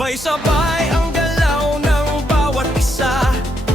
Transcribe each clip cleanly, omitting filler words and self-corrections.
Sabay-sabay ang galaw ng bawat isa.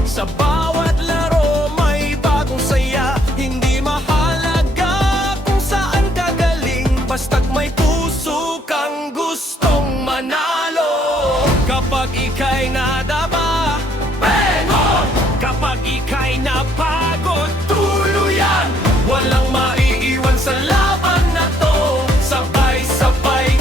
Sa bawat laro may bagong saya. Hindi mahalaga kung saan ka galing, basta't may puso kang gustong manalo. Kapag ika'y nadaba, bengon! Kapag ika'y napagod, tuluyan! Walang maiiwan sa laban na to. Sabay-sabay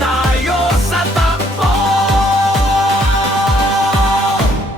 tayo sa takbo.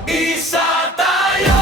Isa tayo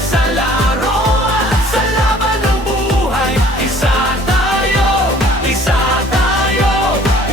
sa laro at sa laban ng buhay. Isa tayo,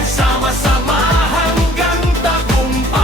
sama-sama hanggang tagumpay.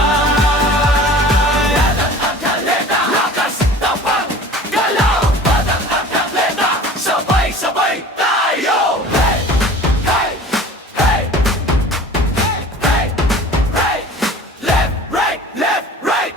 Batak atleta, lakas, tapang, galaw. Batak atleta, sabay-sabay tayo. Hey, hey, hey, hey, hey, left, right, left, right.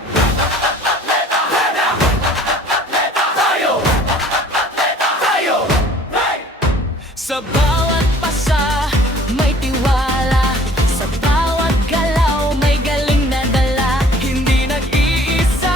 Sa bawat pasa, may tiwala. Sa bawat galaw, may galing na dala. Hindi nag-iisa,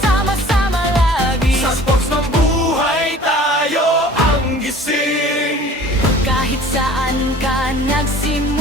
sama-sama lagi. Sa sports ng buhay tayo ang gising. Kahit saan ka nagsimula,